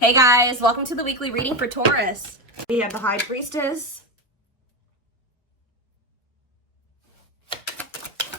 Hey guys, welcome to the weekly reading for Taurus. We have the High Priestess,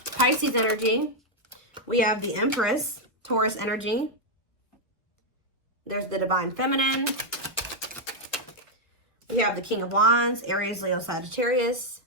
Pisces energy. We have the Empress, Taurus energy. There's the Divine Feminine. We have the King of Wands, Aries, Leo, Sagittarius.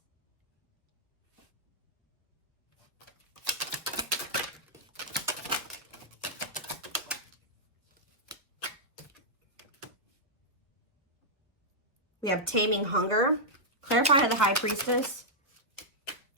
We have Taming Hunger, clarified the High Priestess,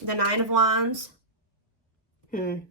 the Nine of Wands. I'm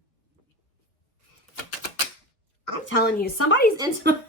telling you, somebody's into,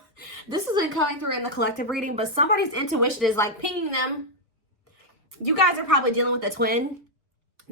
this isn't coming through in the collective reading, but somebody's intuition is like pinging them. You guys are probably dealing with a twin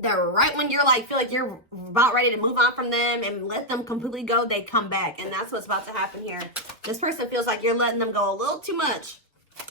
that right when you're like, feel like you're about ready to move on from them and let them completely go, they come back. And that's what's about to happen here. This person feels like you're letting them go a little too much.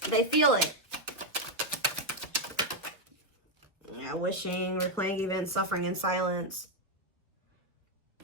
They feel it. Yeah, wishing, replaying events, suffering in silence.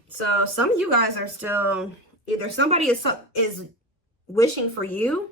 So some of you guys are still, either somebody is wishing for you,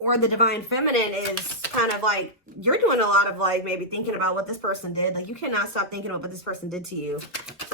or the Divine Feminine is kind of like, you're doing a lot of like maybe thinking about what this person did. Like you cannot stop thinking about what this person did to you,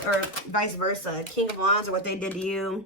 or vice versa. King of Wands or what they did to you.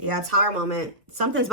Yeah, Tower moment. Something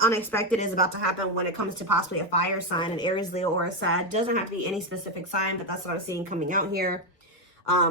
unexpected is about to happen when it comes to possibly a fire sign, an Aries, Leo, or a Sag. Doesn't have to be any specific sign, but that's what I'm seeing coming out here.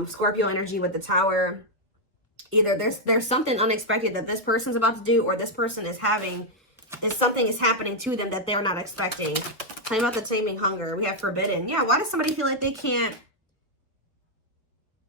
Scorpio energy with the Tower. Either there's something unexpected that this person's about to do, or this person is having, something is happening to them that they're not expecting. Tell me about the Taming Hunger. We have Forbidden. Yeah, why does somebody feel like they can't?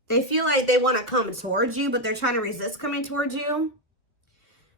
They feel like they want to come towards you, but they're trying to resist coming towards you.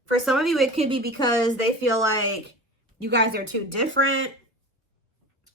For some of you, it could be because they feel like you guys are too different,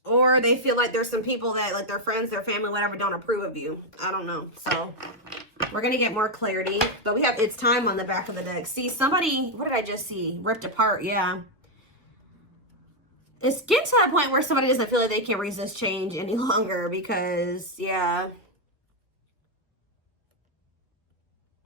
or they feel like there's some people that, like their friends, their family, whatever, don't approve of you. I don't know. So we're going to get more clarity, but we have It's Time on the back of the deck. See, somebody, what did I just see? Ripped apart. Yeah. It's getting to that point where somebody doesn't feel like they can resist change any longer because, yeah.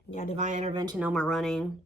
Yeah, divine intervention, no more running.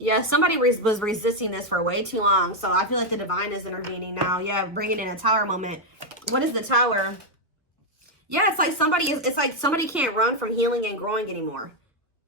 Yeah, somebody was resisting this for way too long. So I feel like the divine is intervening now. Yeah, bringing in a Tower moment. What is the Tower? Yeah, it's like somebody can't run from healing and growing anymore.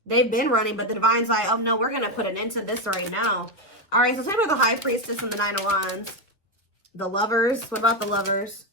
They've been running, but the divine's like, oh no, we're going to put an end to this right now. All right, so talk about the High Priestess and the Nine of Wands. The Lovers. What about the Lovers?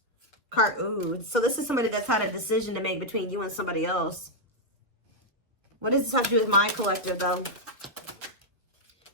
Ooh, so this is somebody that's had a decision to make between you and somebody else. What does this have to do with my collective, though?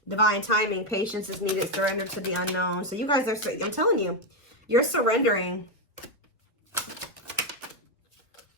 Divine timing, patience is needed, surrender to the unknown. So you guys are, I'm telling you, you're surrendering.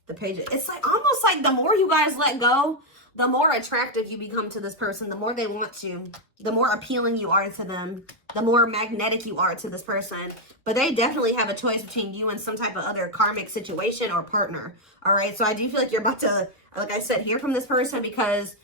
The Page, it's like almost like the more you guys let go, the more attractive you become to this person, the more they want you, the more appealing you are to them, the more magnetic you are to this person. But they definitely have a choice between you and some type of other karmic situation or partner. All right, so I do feel like you're about to, like I said, hear from this person because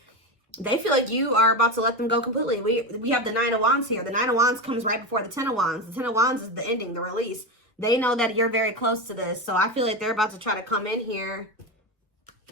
they feel like you are about to let them go completely. We have the Nine of Wands here. The Nine of Wands comes right before the Ten of Wands. The Ten of Wands is the ending, the release. They know that you're very close to this. So I feel like they're about to try to come in here.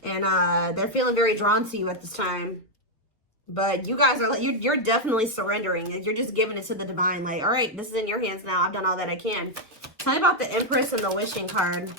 And they're feeling very drawn to you at this time. But you guys are, you're definitely surrendering. You're just giving it to the divine. Like, all right, this is in your hands now. I've done all that I can. Tell me about the Empress and the Wishing card.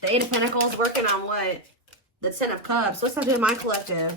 The Eight of Pentacles working on what? The Ten of Cups. What's that do in my collective?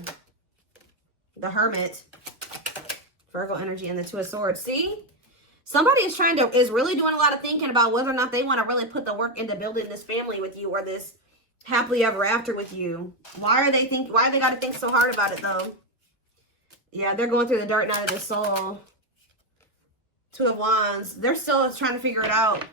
The Hermit, Virgo energy, and the Two of Swords. See, somebody is really doing a lot of thinking about whether or not they want to really put the work into building this family with you or this happily ever after with you. Why they got to think so hard about it though? Yeah, they're going through the dark night of the soul. Two of Wands. They're still trying to figure it out.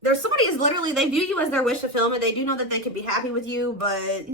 There's somebody is literally, they view you as their wish fulfillment. They do know that they could be happy with you, but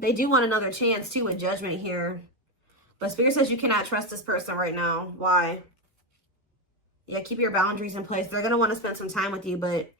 they do want another chance, too, with Judgment here. But Spirit says you cannot trust this person right now. Why? Yeah, keep your boundaries in place. They're going to want to spend some time with you, but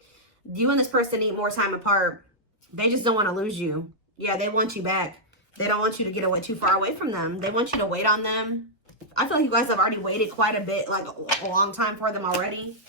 you and this person need more time apart. They just don't want to lose you. Yeah, they want you back. They don't want you to get away too far away from them. They want you to wait on them. I feel like you guys have already waited quite a bit, like a long time for them already.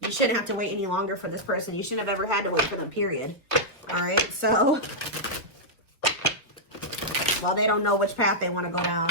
You shouldn't have to wait any longer for this person. You shouldn't have ever had to wait for them, period. All right, so... well, they don't know which path they want to go down.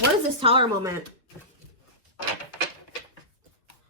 What is this Tower moment?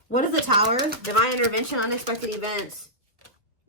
What is the Tower? Divine intervention, unexpected events.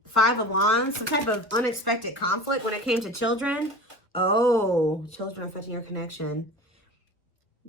5 of Wands, some type of unexpected conflict when it came to children. Oh, children affecting your connection.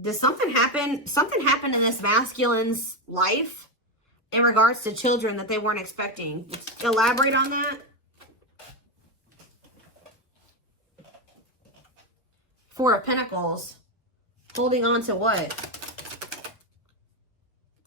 Did something happen? Something happened in this masculine's life in regards to children that they weren't expecting. Elaborate on that. 4 of Pentacles. Holding on to what?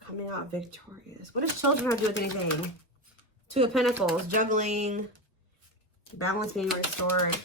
Coming out victorious. What does children have to do with anything? 2 of Pentacles. Juggling. Balance being restored.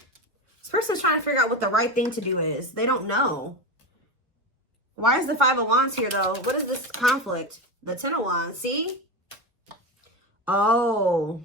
This person's trying to figure out what the right thing to do is. They don't know. Why is the 5 of Wands here, though? What is this conflict? The 10 of Wands. See? Oh.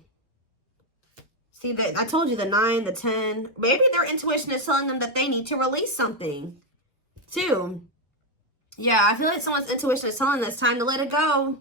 See, I told you the 9, the 10. Maybe their intuition is telling them that they need to release something. 2. Yeah, I feel like someone's intuition is telling them it's time to let it go.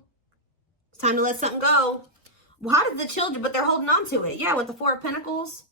It's time to let something go. Well, how did the children, but they're holding on to it. Yeah, with the 4 of Pentacles.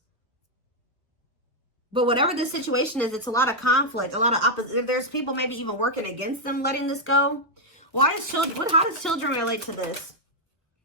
But whatever this situation is, it's a lot of conflict, a lot of opposite. There's people maybe even working against them letting this go. Why is children, how does children relate to this?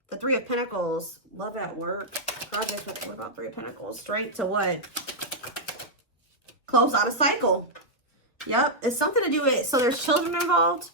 The 3 of Pentacles. Love at work. Projects with, what about 3 of Pentacles? Strength to what? Close out a cycle. Yep. It's something to do with, so there's children involved.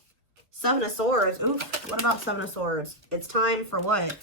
7 of Swords. Oof. What about 7 of Swords? It's time for what?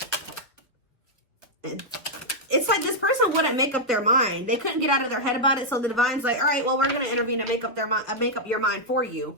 It's like this person wouldn't make up their mind. They couldn't get out of their head about it. So the divine's like, all right, well, we're going to intervene and make up their mind, make up your mind for you.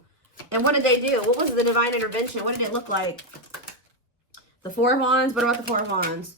And what did they do? What was the divine intervention? What did it look like? The 4 of Wands. What about the 4 of Wands?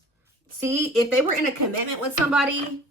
See, if they were in a commitment with somebody,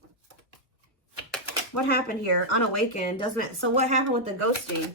what happened here? Unawakened, doesn't it? So what happened with the ghosting?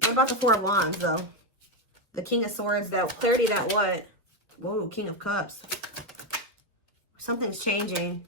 What about the 4 of Wands, though? The King of Swords, that clarity, that what? Whoa, King of Cups. Something's changing.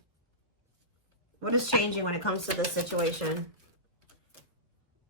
What is changing when it comes to this situation?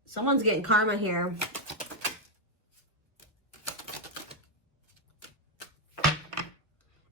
Someone's getting karma here.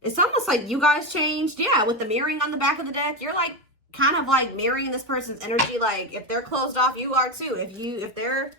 It's almost like you guys changed. Yeah, with the mirroring on the back of the deck. You're like, kind of like mirroring this person's energy. Like, if they're closed off, you are too. If they're,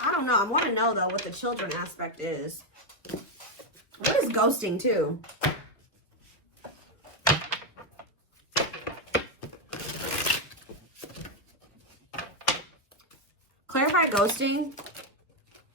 I don't know. I want to know, though, what the children aspect is. What is ghosting, too? Clarify ghosting.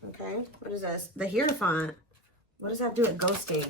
Okay. What is this? The Hierophant. What does that do with ghosting?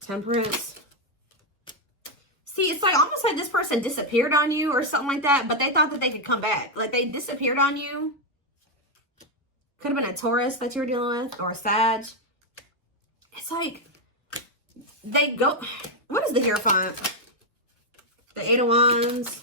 Temperance. See, it's like almost like this person disappeared on you or something like that, but they thought that they could come back. Like they disappeared on you. Could have been a Taurus that you were dealing with or a Sag. It's like they go. What is the Hierophant? The 8 of Wands.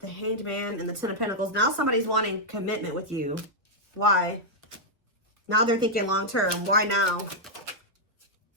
The Hanged Man and the 10 of Pentacles. Now somebody's wanting commitment with you. Why? Now they're thinking long term. Why now?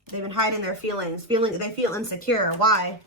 They've been hiding their feelings. They feel insecure. Why?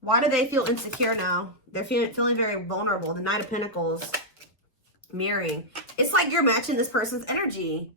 Why do they feel insecure now? They're feeling very vulnerable. The Knight of Pentacles. Mirroring. It's like you're matching this person's energy.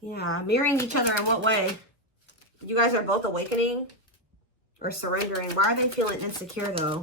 Yeah. Mirroring each other in what way? You guys are both awakening or surrendering. Why are they feeling insecure, though?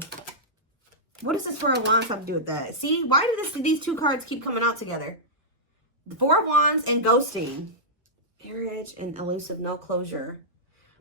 What does this 4 of Wands have to do with that? See, why do these 2 cards keep coming out together? The 4 of Wands and ghosting. Marriage and elusive, no closure.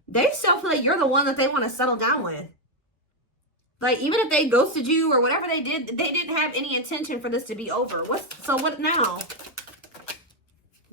They still feel like you're the one that they want to settle down with. Like, even if they ghosted you or whatever they didn't have any intention for this to be over. So what now?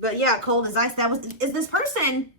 But yeah, cold as ice. Is this person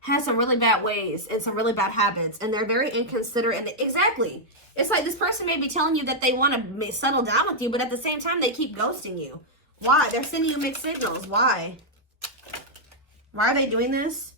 has some really bad ways and some really bad habits, and they're very inconsiderate. And exactly, it's like this person may be telling you that they want to settle down with you, but at the same time, they keep ghosting you. Why? They're sending you mixed signals. Why? Why are they doing this?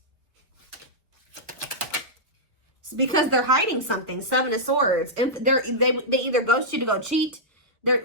It's because they're hiding something. 7 of Swords. And they either ghost you to go cheat.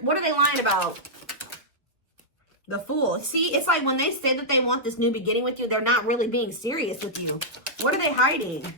What are they lying about? The Fool. See, it's like when they say that they want this new beginning with you, they're not really being serious with you. What are they hiding?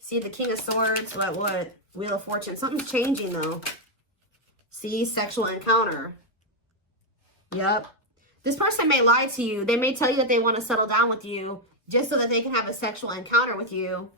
See, the King of Swords. What? Wheel of Fortune. Something's changing, though. See, sexual encounter. Yep. This person may lie to you. They may tell you that they want to settle down with you just so that they can have a sexual encounter with you.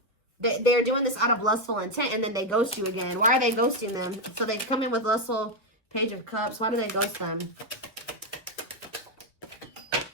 They're doing this out of lustful intent, and then they ghost you again. Why are they ghosting them? So they come in with lustful Page of Cups. Why do they ghost them?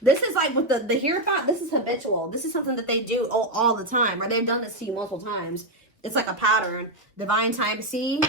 This is like with the here thought. This is habitual. This is something that they do all the time, or they've done this to you multiple times. It's like a pattern. Divine time. See?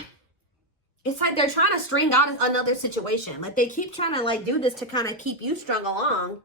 It's like they're trying to string out another situation. Like they keep trying to like do this to kind of keep you strung along.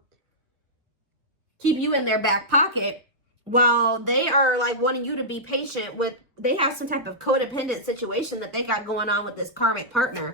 Keep you in their back pocket. While they are like wanting you to be patient with, they have some type of codependent situation that they got going on with this karmic partner.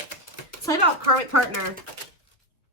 Tell me about karmic partner.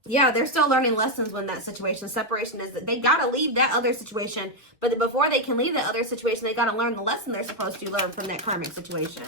Yeah, they're still learning lessons when that situation. Separation is that they got to leave that other situation. But before they can leave that other situation, they got to learn the lesson they're supposed to learn from that karmic situation.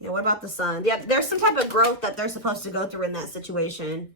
Yeah, what about the Sun? Yeah, there's some type of growth that they're supposed to go through in that situation.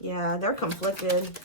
Yeah, they're conflicted.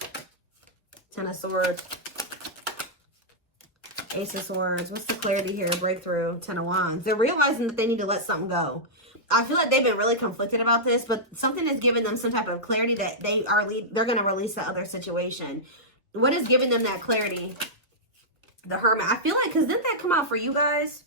Ten of Swords. Ace of Swords. What's the clarity here? Breakthrough. Ten of Wands. They're realizing that they need to let something go. I feel like they've been really conflicted about this, but something is giving them some type of clarity that they're going to release the other situation. What is giving them that clarity? The Hermit. I feel like, because didn't that come out for you guys?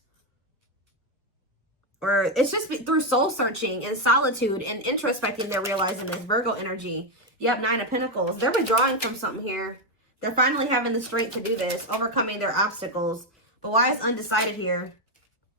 Or it's just through soul searching and solitude and introspecting, they're realizing this. Virgo energy. Yep, Nine of Pentacles. They're withdrawing from something here. They're finally having the strength to do this, overcoming their obstacles. But why is undecided here?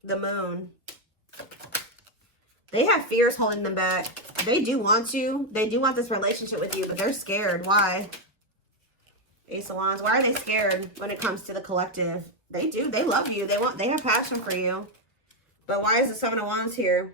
The Moon. They have fears holding them back. They do want you. They do want this relationship with you, but they're scared. Why? Ace of Wands. Why are they scared when it comes to the collective? They do. They love you. They have passion for you. But why is the Seven of Wands here?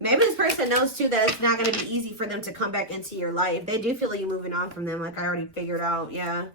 Maybe this person knows too that it's not going to be easy for them to come back into your life. They do feel like you moving on from them, like I already figured out. Yeah.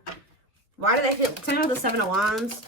Why do they feel? Tell me about the Seven of Wands.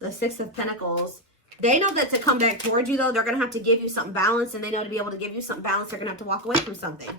The Six of Pentacles. They know that to come back towards you, though, they're going to have to give you something balanced. And they know to be able to give you something balanced, they're going to have to walk away from something.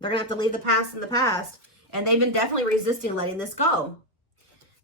They're going to have to leave the past in the past. And they've been definitely resisting letting this go.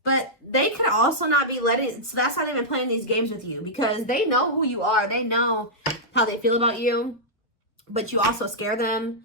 But they could also not be letting... So that's how they've been playing these games with you. Because they know who you are. They know how they feel about you. But you also scare them.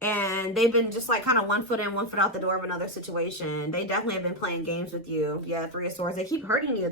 And they've been just like kind of one foot in, one foot out the door of another situation. They definitely have been playing games with you. Yeah, Three of Swords. They keep hurting you.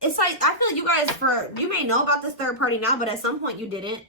It's like, I feel like you guys, you may know about this third party now, but at some point you didn't.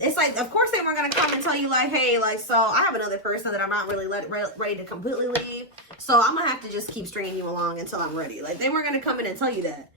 It's like, of course they weren't going to come and tell you like, hey, like, so I have another person that I'm not really ready to completely leave. So I'm going to have to just keep stringing you along until I'm ready. Like, they weren't going to come in and tell you that.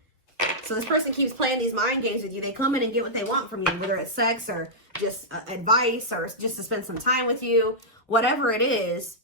So this person keeps playing these mind games with you. They come in and get what they want from you, whether it's sex or just advice or just to spend some time with you, whatever it is.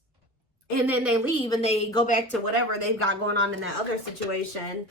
And then they leave and they go back to whatever they've got going on in that other situation.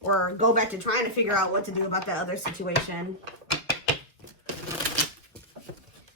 Or go back to trying to figure out what to do about that other situation.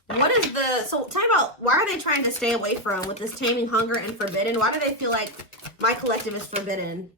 What is so tell me about, why are they trying to stay away from with this Taming Hunger and Forbidden? Why do they feel like my collective is forbidden?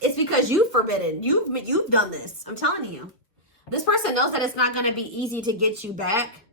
It's because you've forbidden. You've done this. I'm telling you. This person knows that it's not going to be easy to get you back.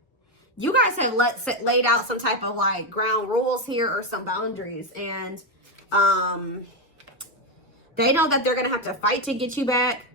You guys have laid out some type of like ground rules here or some boundaries. And they know that they're going to have to fight to get you back.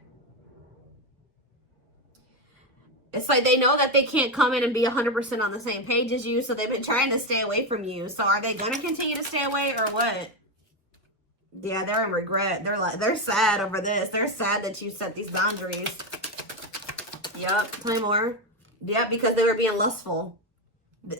It's like they know that they can't come in and be 100% on the same page as you. So they've been trying to stay away from you. So are they going to continue to stay away or what? Yeah, they're in regret. They're sad over this. They're sad that you set these boundaries. Yep. Tell me more. Yep, because they were being lustful.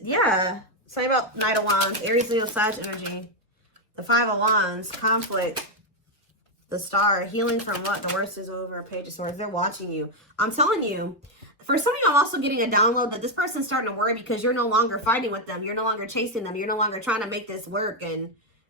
Yeah. Say about Knight of Wands. Aries, Leo, Sag energy. The Five of Wands. Conflict. The Star. Healing from what? The worst is over. Page of Swords. They're watching you. I'm telling you. For some of you, I'm also getting a download that this person's starting to worry because you're no longer fighting with them. You're no longer chasing them. You're no longer trying to make this work and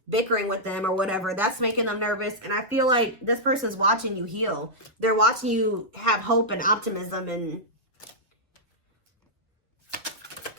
bickering with them or whatever. That's making them nervous. And I feel like this person's watching you heal. They're watching you have hope and optimism. And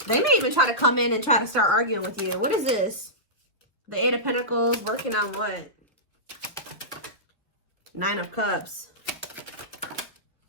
they may even try to come in and try to start arguing with you. What is this? The Eight of Pentacles. Working on what? Nine of Cups.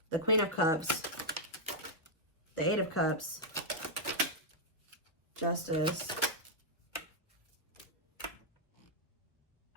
The Queen of Cups. The Eight of Cups. Justice.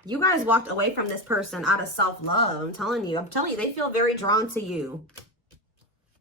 You guys walked away from this person out of self-love. I'm telling you, they feel very drawn to you.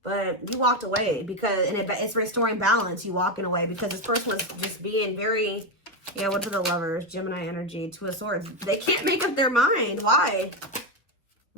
But you walked away because, and it's restoring balance, you walking away, because this person was just being very, yeah, what are the Lovers? Gemini energy, Two of Swords. They can't make up their mind. Why?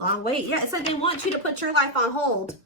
Long wait. Yeah, it's like they want you to put your life on hold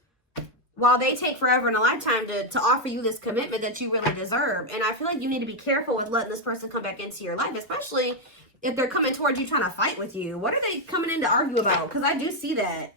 while they take forever in a lifetime to offer you this commitment that you really deserve. And I feel like you need to be careful with letting this person come back into your life, especially if they're coming towards you trying to fight with you. What are they coming in to argue about? Because I do see that.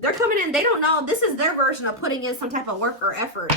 They're coming in, they don't know. This is their version of putting in some type of work or effort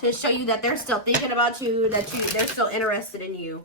to show you that they're still thinking about you, that they're still interested in you.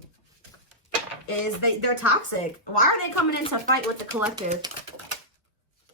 They're toxic. Why are they coming in to fight with the collective?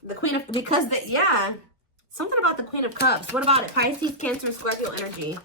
The Queen of, because yeah, something about the Queen of Cups. What about it? Pisces, Cancer, Scorpio energy.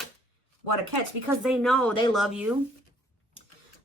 What a catch, because they know they love you.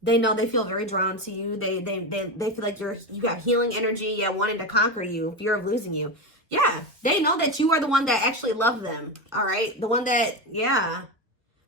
They know they feel very drawn to you. They feel like you got healing energy, yeah, wanting to conquer you, fear of losing you. Yeah, they know that you are the one that actually loves them. All right, the one that, yeah.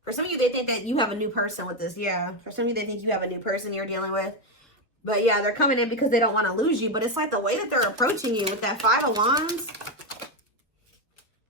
For some of you, they think that you have a new person with this. Yeah, for some of you, they think you have a new person you're dealing with. But yeah, they're coming in because they don't want to lose you. But it's like the way that they're approaching you with that 5 of Wands,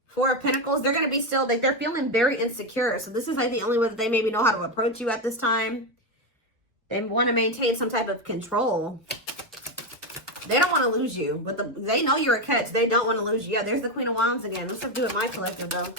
4 of Pentacles, they're going to be still, like, they're feeling very insecure. So this is like the only way that they maybe know how to approach you at this time. They want to maintain some type of control. They don't want to lose you. But they know you're a catch. They don't want to lose you. Yeah, there's the Queen of Wands again. Let's have to do with my collective, though.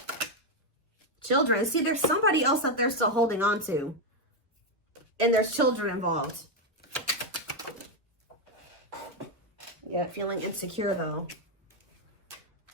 Children. See, there's somebody else that they're still holding on to. And there's children involved. Yeah, feeling insecure, though.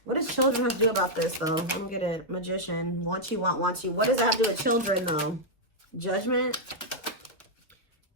What does children have to do about this, though? Let me get it. Magician. Want you, want you. What does that have to do with children, though? Judgment.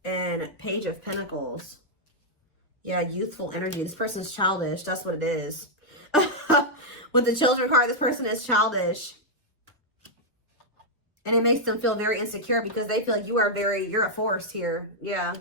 And Page of Pentacles. Yeah, youthful energy. This person's childish. That's what it is. With the children card, this person is childish. And it makes them feel very insecure because they feel like you're a force here. Yeah.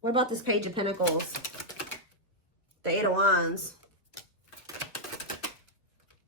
What about this Page of Pentacles? The 8 of Wands.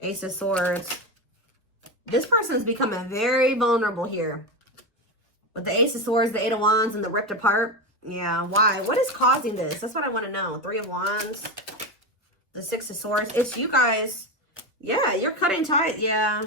Ace of Swords. This person's becoming very vulnerable here. With the Ace of Swords, the 8 of Wands, and the ripped apart. Yeah, why? What is causing this? That's what I want to know. 3 of Wands. The 6 of Swords. It's you guys. Yeah, you're cutting tight. Yeah.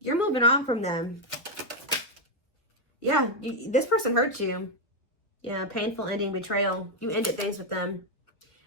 You're moving on from them. Yeah, this person hurt you. Yeah, painful ending, betrayal. You ended things with them.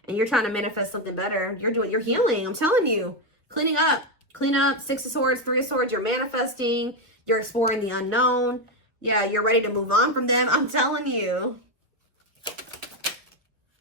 And you're trying to manifest something better. You're healing. I'm telling you. Cleaning up. Clean up. 6 of Swords, 3 of Swords. You're manifesting. You're exploring the unknown. Yeah, you're ready to move on from them. I'm telling you.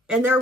And they're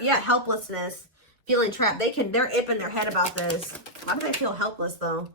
yeah, helplessness. Feeling trapped. They're ipping their head about this. Why do they feel helpless, though?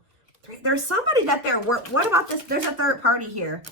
There's somebody that what about this? There's a third party here.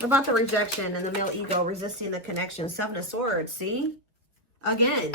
What about the rejection and the male ego resisting the connection? 7 of Swords, see? Again.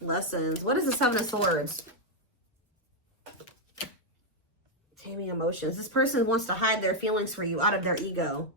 Lessons. What is the 7 of Swords? Taming emotions. This person wants to hide their feelings for you out of their ego.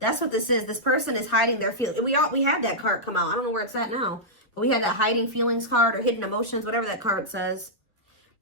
That's what this is. This person is hiding their feelings. We had that card come out. I don't know where it's at now. But we had that hiding feelings card or hidden emotions, whatever that card says.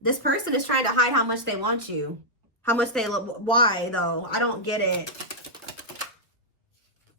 This person is trying to hide how much they want you. How much they love. Why, though? I don't get it.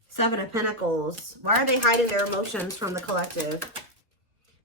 7 of Pentacles. Why are they hiding their emotions from the collective?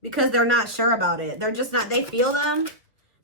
Because they're not sure about it. They're just not, they feel them,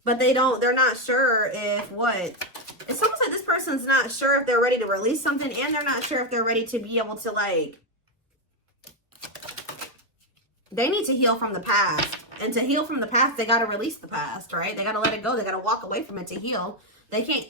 but they're not sure if what. It's almost like this person's not sure if they're ready to release something, and they're not sure if they're ready to be able to, like, they need to heal from the past. And to heal from the past, they got to release the past, right? They got to let it go. They got to walk away from it to heal. They can't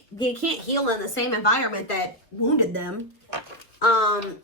heal in the same environment that wounded them.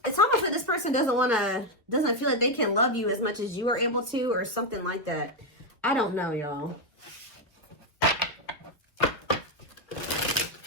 It's almost like this person doesn't feel like they can love you as much as you are able to, or something like that. I don't know, y'all.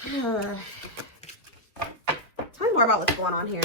Tell me more about what's going on here.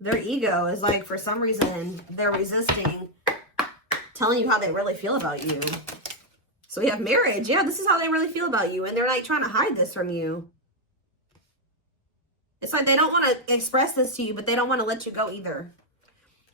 Their ego is like, for some reason, they're resisting telling you how they really feel about you. So we have marriage. Yeah, this is how they really feel about you. And they're like trying to hide this from you. It's like they don't want to express this to you, but they don't want to let you go either.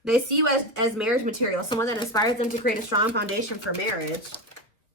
They see you as marriage material, someone that inspires them to create a strong foundation for marriage.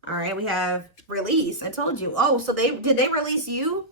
All right, we have release. I told you. Oh, so did they release you?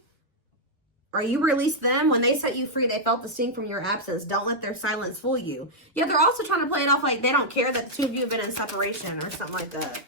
Or you released them? When they set you free, they felt the sting from your absence. Don't let their silence fool you. Yeah, they're also trying to play it off like they don't care that the two of you have been in separation or something like that.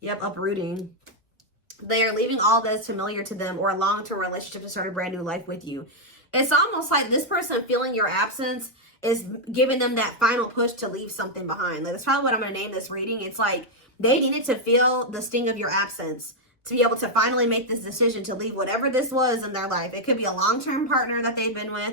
Yep, uprooting. They are leaving all that is familiar to them or a long-term relationship to start a brand new life with you. It's almost like this person feeling your absence is giving them that final push to leave something behind. Like, that's probably what I'm going to name this reading. It's like they needed to feel the sting of your absence to be able to finally make this decision to leave whatever this was in their life. It could be a long-term partner that they've been with,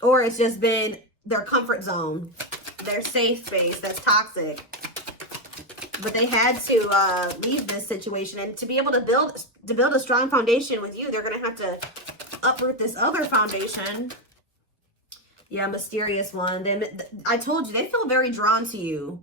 or it's just been their comfort zone, their safe space that's toxic. But they had to leave this situation, and to be able to build a strong foundation with you, they're going to have to uproot this other foundation. Yeah, mysterious one. I told you, they feel very drawn to you.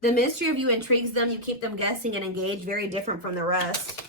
The mystery of you intrigues them. You keep them guessing and engaged, very different from the rest.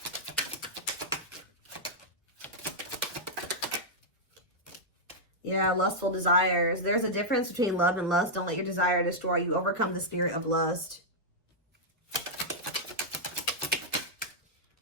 Yeah, lustful desires. There's a difference between love and lust. Don't let your desire destroy you. Overcome the spirit of lust.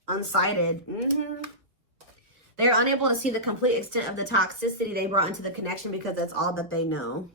Unsighted. They're unable to see the complete extent of the toxicity they brought into the connection because that's all that they know.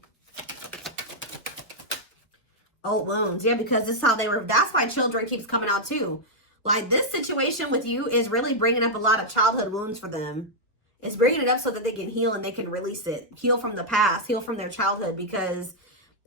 Old wounds. Yeah, because this is how they were. That's why children keeps coming out too. Like, this situation with you is really bringing up a lot of childhood wounds for them. It's bringing it up so that they can heal and they can release it. Heal from the past. Heal from their childhood, because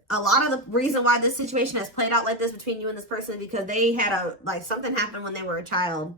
a lot of the reason why this situation has played out like this between you and this person is because they had something happened when they were a child.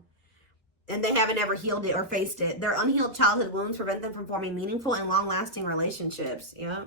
And they haven't ever healed it or faced it. Their unhealed childhood wounds prevent them from forming meaningful and long-lasting relationships. Yeah.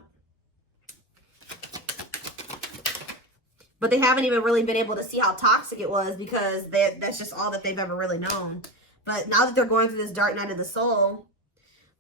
But they haven't even really been able to see how toxic it was, because that's just all that they've ever really known. But now that they're going through this dark night of the soul,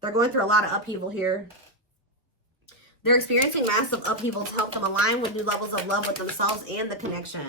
they're going through a lot of upheaval here. They're experiencing massive upheaval to help them align with new levels of love with themselves and the connection.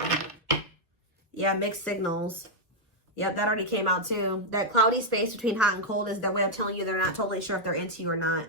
Yeah, mixed signals. Yep, that already came out too. That cloudy space between hot and cold is their way of telling you they're not totally sure if they're into you or not.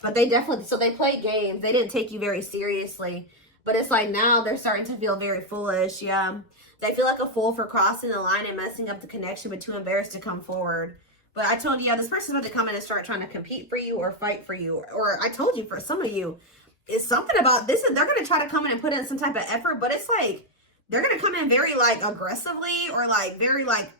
But they definitely, so they played games. They didn't take you very seriously. But it's like now they're starting to feel very foolish. Yeah. They feel like a fool for crossing the line and messing up the connection, but too embarrassed to come forward. But I told you, yeah, this person's about to come in and start trying to compete for you or fight for you. Or I told you, for some of you, it's something about this. They're going to try to come in and put in some type of effort, but it's like, they're going to come in very, like, aggressively or, like, very, like,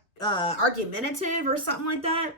argumentative or something like that.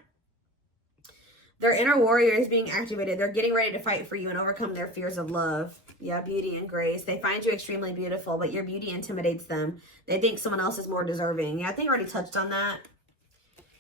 Their inner warrior is being activated. They're getting ready to fight for you and overcome their fears of love. Yeah, beauty and grace. They find you extremely beautiful, but your beauty intimidates them. They think someone else is more deserving. Yeah, I think I already touched on that.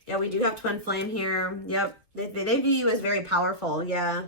Yeah, we do have twin flame here. Yep. They view you as very powerful. Yeah.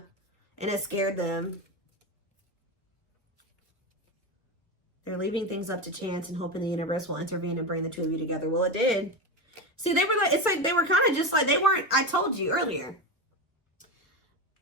And it scared them. They're leaving things up to chance and hoping the universe will intervene and bring the two of you together. Well, it did. See, they were like, it's like they were kind of just like, they weren't, I told you earlier.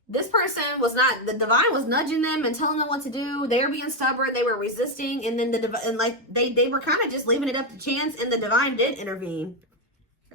This person was not, the divine was nudging them and telling them what to do. They were being stubborn. They were resisting. And then they were kind of just leaving it up to chance, and the divine did intervene.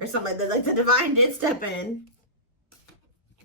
Or something like that. Like, the divine did step in.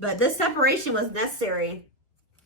But this separation was necessary.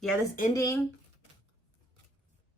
Yeah, this ending.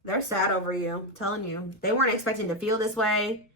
They're sad over you. I'm telling you. They weren't expecting to feel this way.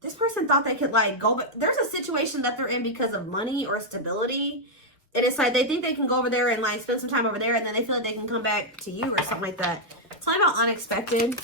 This person thought they could, like, go. But there's a situation that they're in because of money or stability. And it's like they think they can go over there and, like, spend some time over there. And then they feel like they can come back to you or something like that. It's talking about unexpected.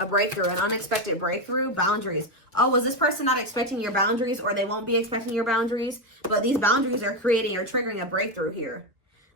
A breakthrough. An unexpected breakthrough. Boundaries. Oh, was this person not expecting your boundaries? Or they won't be expecting your boundaries? But these boundaries are creating or triggering a breakthrough here.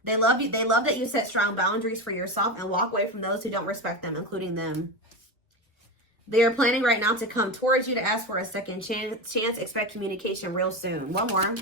They love you. They love that you set strong boundaries for yourself and walk away from those who don't respect them, including them. They are planning right now to come towards you to ask for a second chance. Expect communication real soon. One more.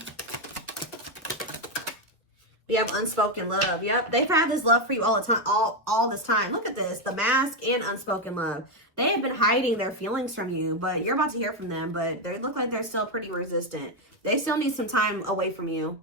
We have unspoken love. Yep. They've had this love for you all the time, all this time. Look at this. The mask and unspoken love. They have been hiding their feelings from you, but you're about to hear from them. But they look like they're still pretty resistant. They still need some time away from you.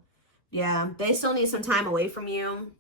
Yeah, they still need some time away from you.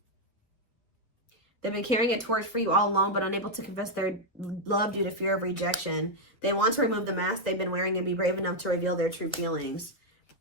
They've been carrying a torch for you all along, but unable to confess their love due to fear of rejection. They want to remove the mask they've been wearing and be brave enough to reveal their true feelings.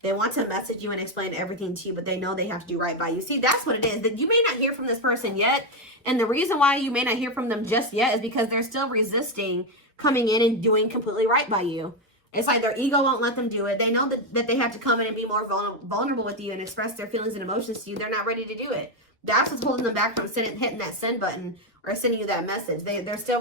They want to message you and explain everything to you, but they know they have to do right by you. See, that's what it is. That you may not hear from this person yet, and the reason why you may not hear from them just yet is because they're still resisting coming in and doing completely right by you. It's like their ego won't let them do it. They know that they have to come in and be more vulnerable with you and express their feelings and emotions to you. They're not ready to do it. That's what's holding them back from hitting that send button or sending you that message. They're still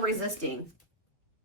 resisting.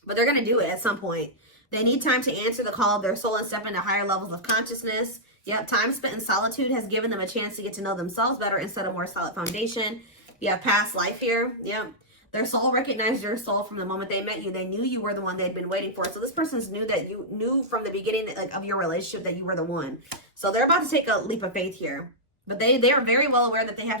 But they're going to do it at some point. They need time to answer the call of their soul and step into higher levels of consciousness. Yep, time spent in solitude has given them a chance to get to know themselves better instead of more solid foundation. You have past life here. Yep. Their soul recognized your soul from the moment they met you. They knew you were the one they'd been waiting for. So this person's knew that you knew from the beginning that, like, of your relationship that you were the one. So they're about to take a leap of faith here. But they are very well aware that they have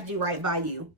to do right by you.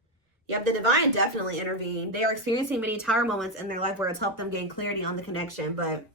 Yep, the divine definitely intervened. They are experiencing many tower moments in their life where it's helped them gain clarity on the connection. But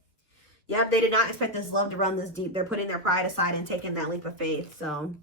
yep, they did not expect this love to run this deep. They're putting their pride aside and taking that leap of faith. So,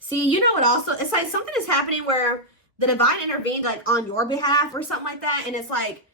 see, you know what also? It's like something is happening where the divine intervened, like, on your behalf or something like that. And it's like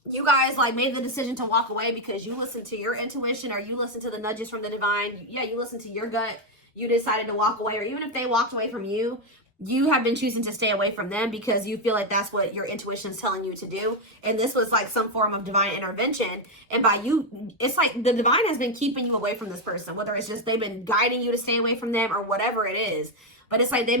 you guys, like, made the decision to walk away because you listened to your intuition or you listened to the nudges from the divine. Yeah, you listened to your gut. You decided to walk away. Or even if they walked away from you, you have been choosing to stay away from them because you feel like that's what your intuition is telling you to do. And this was like some form of divine intervention. And by you, it's like the divine has been keeping you away from this person, whether it's just they've been guiding you to stay away from them or whatever it is. But it's like they've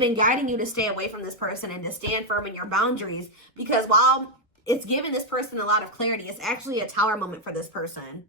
been guiding you to stay away from this person and to stand firm in your boundaries, because while it's giving this person a lot of clarity, it's actually a tower moment for this person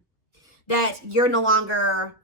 that you're no longer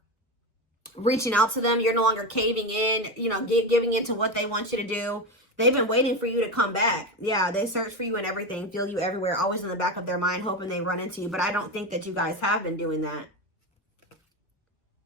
reaching out to them. You're no longer caving in, you know, giving in to what they want you to do. They've been waiting for you to come back. Yeah, they search for you and everything, feel you everywhere, always in the back of their mind, hoping they run into you. But I don't think that you guys have been doing that.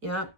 Yep.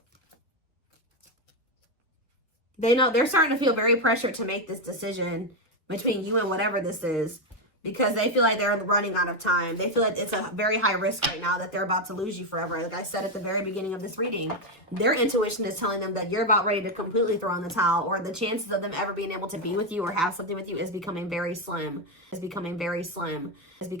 They know they're starting to feel very pressured to make this decision between you and whatever this is, because they feel like they're running out of time. They feel like it's a very high risk right now that they're about to lose you forever. Like I said at the very beginning of this reading, their intuition is telling them that you're about ready to completely throw in the towel, or the chances of them ever being able to be with you or have something with you is becoming very slim. Is becoming very slim. Is becoming